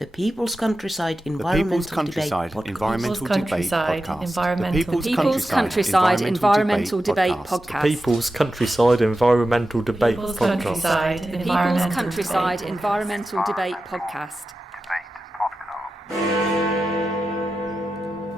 The People's Countryside The Environmental People's Countryside Debate Environmental Debate Podcast. The People's Countryside Environmental Debate Podcast. People's Countryside Environmental Debate Podcast. People's Countryside Environmental Debate Podcast.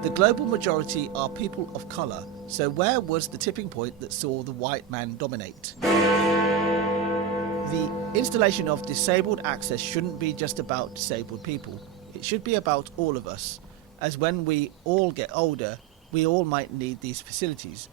The global majority are people of colour, so where was the tipping point that saw the white man dominate? The installation of disabled access shouldn't be just about disabled people. It should be about all of us, as when we all get older, we all might need these facilities.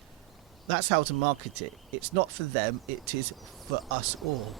That's how to market it. It's not for them, it is for us all.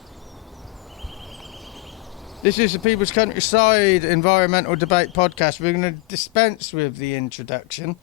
This is the People's Countryside Environmental Debate Podcast. We're going to dispense with the introduction.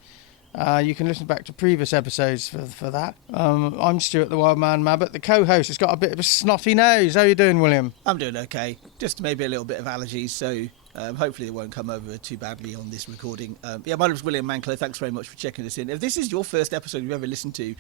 You can listen back to previous episodes for that. I'm Stuart, the Wild Man Mabbott. The co-host has got a bit of a snotty nose. How are you doing, William? I'm doing okay. Just maybe a little bit of allergies, so hopefully it won't come over too badly on this recording. My name's William Mankler. Thanks very much for checking us in. If this is your first episode you've ever listened to,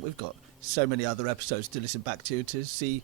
we've got so many other episodes to listen back to see.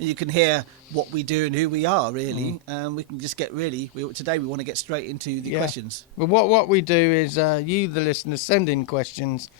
You can hear what we do and who we are, really. We can just get today we want to get straight into the questions. Well, what we do is you, the listeners, send in questions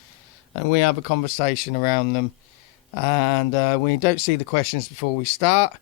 and we have a conversation around them. And we don't see the questions before we start.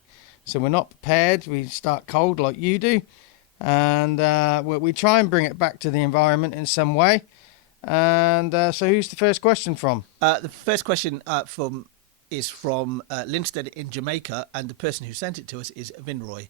So we're not prepared. We start cold like you do. And we try and bring it back to the environment in some way. And so who's the first question from? The first question is from Linstead in Jamaica, and the person who sent it to us is Vinroy.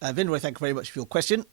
Vinroy, thank you very much for your question.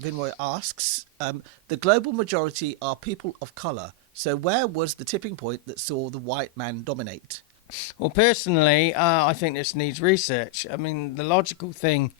Vinroy asks, the global majority are people of colour, so where was the tipping point that saw the white man dominate? Well, personally, I think this needs research. I mean, the logical thing,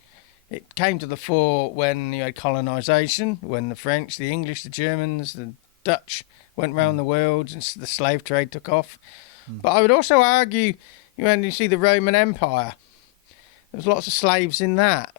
it came to the fore when you had colonisation, when the French, the English, the Germans, the Dutch went round the world and the slave trade took off. But I would also argue, when you see the Roman Empire, there was lots of slaves in that.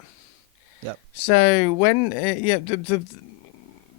Yep. So when the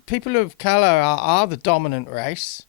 people of colour are the dominant race,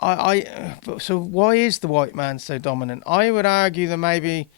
so why is the white man so dominant? I would argue that maybe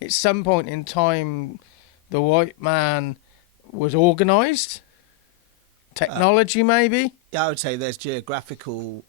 at some point in time the white man was organised, technology maybe. Yeah, I would say there's geographical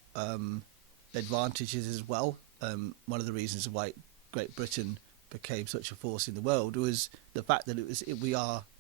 advantages as well. One of the reasons why Great Britain became such a force in the world was the fact that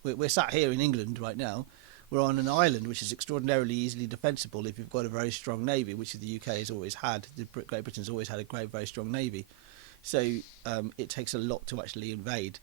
we're sat here in England right now. We're on an island which is extraordinarily easily defensible if you've got a very strong navy, which the UK has always had. Great Britain's always had a very strong navy. So it takes a lot to actually invade.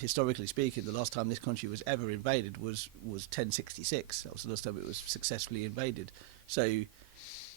Historically speaking, the last time this country was ever invaded was 1066. That was the last time it was successfully invaded. So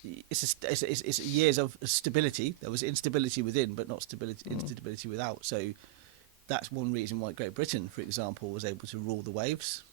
it's years of stability. There was instability within, but not instability without. So that's one reason why Great Britain, for example, was able to rule the waves,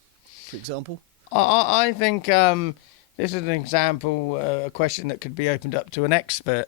for example. I think this is an example, a question that could be opened up to an expert,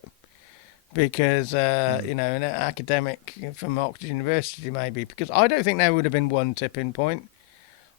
because, an academic from Oxford University maybe, because I don't think there would have been one tipping point.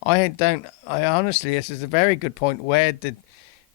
I honestly, this is a very good point. Where did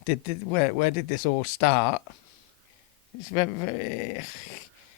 this all start? It's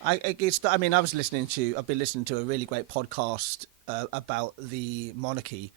I've been listening to a really great podcast about the monarchy,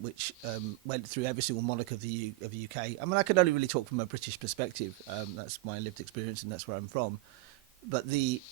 which went through every single monarch of the UK. I mean, I can only really talk from a British perspective. That's my lived experience, and that's where I'm from. But if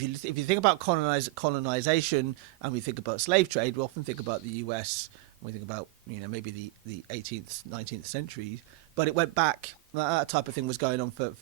you think about colonization and we think about slave trade, we often think about the US. We think about maybe the 18th, 19th century, but it went back. That type of thing was going on for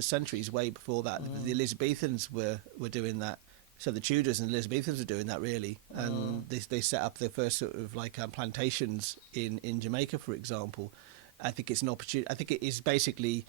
centuries, way before that. The Elizabethans were doing that. So the Tudors and Elizabethans were doing that really, and they set up their first sort of plantations in Jamaica, for example. I think it's an opportunity. I think it is basically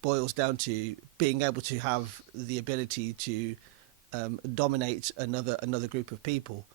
boils down to being able to have the ability to dominate another group of people,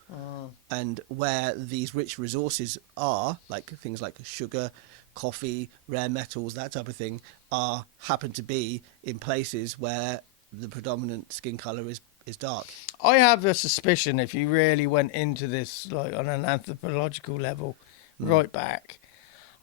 and where these rich resources are, like things like sugar, coffee, rare metals, that type of thing, happen to be in places where the predominant skin colour is dark. I have a suspicion, if you really went into this on an anthropological level, right back,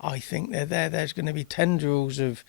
I think there's going to be tendrils of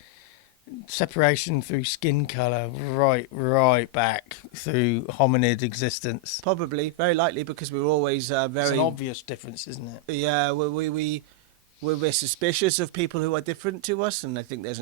separation through skin colour, right back through hominid existence. Probably, very likely, because we're always It's very an obvious difference, isn't it? Yeah, we're suspicious of people who are different to us, and I think there's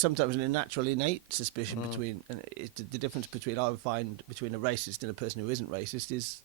sometimes a natural innate suspicion between, and the difference between I would find between a racist and a person who isn't racist is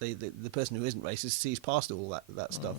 the person who isn't racist sees past all that stuff.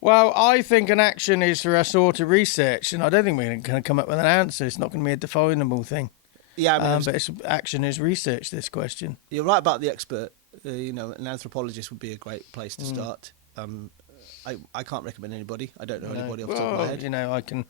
Well, I think an action is for us all to research, and I don't think we're going to come up with an answer. It's not going to be a definable thing. Yeah, I mean, but action is research this question. You're right about the expert. An anthropologist would be a great place to start. I can't recommend anybody. I don't know anybody off the top of my head.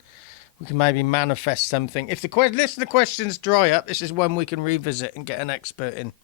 We can maybe manifest something. If the list of the questions dry up, this is when we can revisit and get an expert in.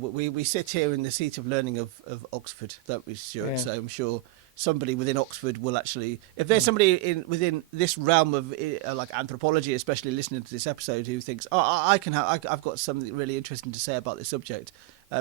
We sit here in the seat of learning of Oxford, don't we, Stuart? Yeah. So I'm sure somebody within Oxford will actually, if there's somebody within this realm of like anthropology, especially listening to this episode, who thinks, I've got something really interesting to say about this subject,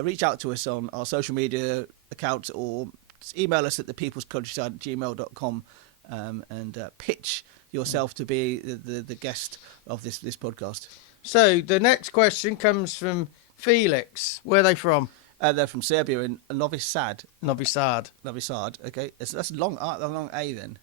reach out to us on our social media accounts or email us at thepeoplescountryside@gmail.com and pitch yourself to be the guest of this podcast. So the next question comes from Felix. Where are they from? They're from Serbia in Novi Sad. Novi Sad. Okay, that's a long A then.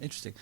Interesting.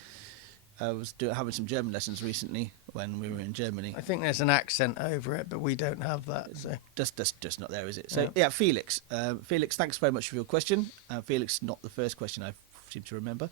I was having some German lessons recently when we were in Germany. I think there's an accent over it, but we don't have that. So just not there, is it? So yeah, Felix. Felix, thanks very much for your question. Felix, not the first question I seem to remember.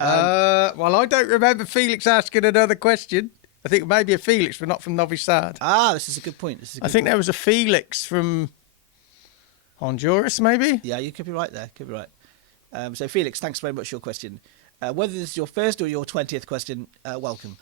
Well, I don't remember Felix asking another question. I think maybe a Felix, but not from Novi Sad. This is a good point. I think there was a Felix from Honduras, maybe? Yeah, you could be right there. Could be right. So, Felix, thanks very much for your question. Whether this is your first or your 20th question, welcome.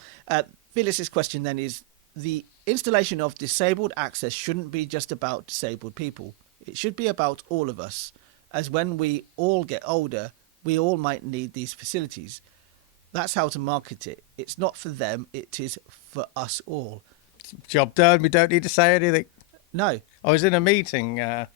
Felix's question then is, the installation of disabled access shouldn't be just about disabled people. It should be about all of us, as when we all get older, we all might need these facilities. That's how to market it. It's not for them, it is for us all. Job done. We don't need to say anything. No. I was in a meeting at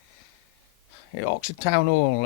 Oxford Town Hall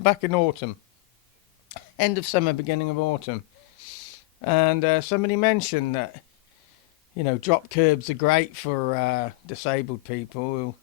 back in autumn. End of summer, beginning of autumn. And somebody mentioned that, drop curbs are great for disabled people,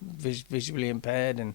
visually impaired and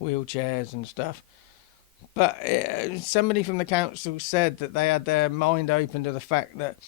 wheelchairs and stuff. But somebody from the council said that they had their mind open to the fact that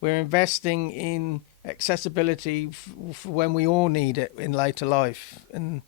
we're investing in accessibility for when we all need it in later life. And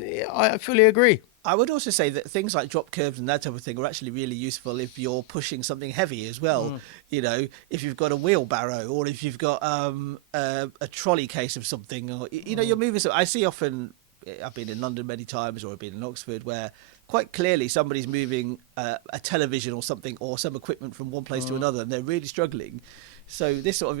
I fully agree. I would also say that things like drop curbs and that type of thing are actually really useful if you're pushing something heavy as well. If you've got a wheelbarrow or if you've got a trolley case of something, or you're moving. So I see often, I've been in London many times, or I've been in Oxford, where quite clearly somebody's moving a television or something or some equipment from one place to another, and they're really struggling. So this sort of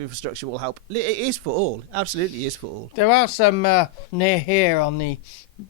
infrastructure will help. It is for all. Absolutely is for all. There are some near here on the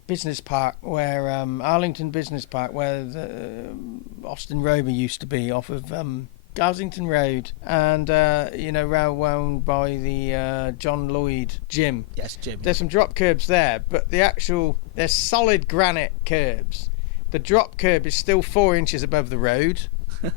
business park, where Arlington Business Park, where the Austin Rover used to be, off of Garsington Road, and round by the John Lloyd gym. Yes, gym. There's some drop curbs there, but they're solid granite curbs. The drop curb is still 4 inches above the road.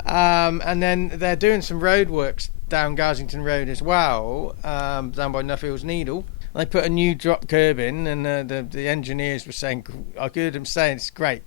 And then they're doing some road works down Garsington Road as well, down by Nuffields Needle. They put a new drop curb in, and the engineers were saying, I heard them saying, it's great.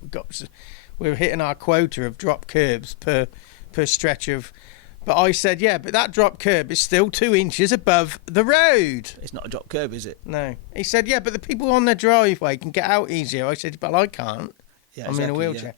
We're hitting our quota of drop curbs per stretch of. But I said, yeah, but that drop curb is still 2 inches above the road. It's not a drop curb, is it? No. He said, yeah, but the people on the driveway can get out easier. I said, but I can't. Yeah, I'm in a wheelchair.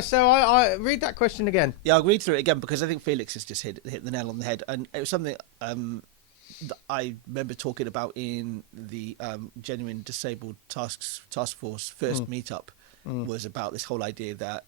So I read that question again. Yeah, I'll read through it again because I think Felix has just hit the nail on the head. And it was something that I remember talking about in the Genuine Disabled Task Force first meetup, was about this whole idea that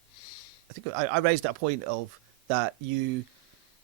I think I raised that point of that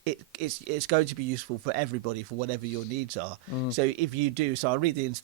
it's going to be useful for everybody for whatever your needs are. So if you do, so I'll read this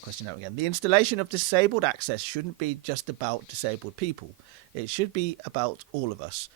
question out again. The installation of disabled access shouldn't be just about disabled people. It should be about all of us.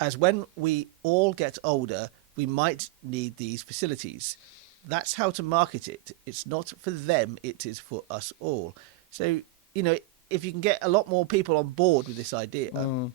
As when we all get older, we might need these facilities. That's how to market it. It's not for them, it is for us all. So, if you can get a lot more people on board with this idea, a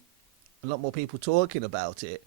lot more people talking about it,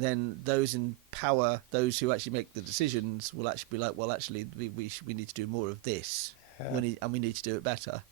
then those in power, those who actually make the decisions, will actually be like, well, actually, we need to do more of this, and we need to do it better.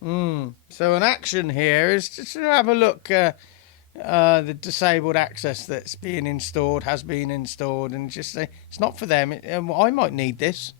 So an action here is just to have a look the disabled access that's has been installed, and just say it's not for them. I might need this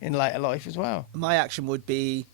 in later life as well. My action would be,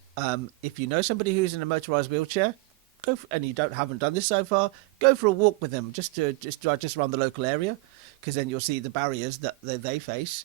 if you know somebody who's in a motorised wheelchair, and you haven't done this so far, go for a walk with them just around the local area, because then you'll see the barriers that they face.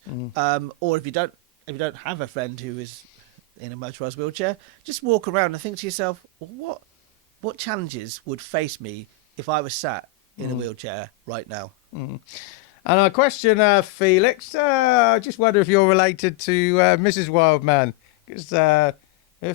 Or if you don't have a friend who is in a motorised wheelchair, just walk around and think to yourself, what challenges would face me if I was sat in a wheelchair right now? And I question Felix. I just wonder if you're related to Mrs. Wildman, because her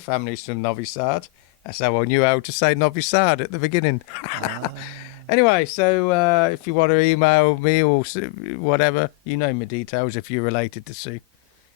family's from Novi Sad. That's how I knew how to say Novi Sad at the beginning. Anyway, so if you want to email me or whatever, you know my details if you're related to Sue.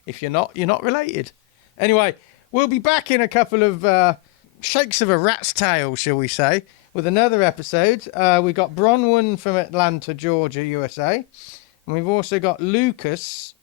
If you're not related. Anyway, we'll be back in a couple of shakes of a rat's tail, shall we say, with another episode. We've got Bronwyn from Atlanta, Georgia, USA. And we've also got Lucas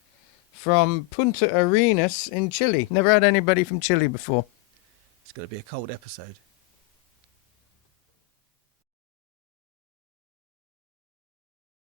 from Punta Arenas in Chile. Never had anybody from Chile before. It's going to be a cold episode.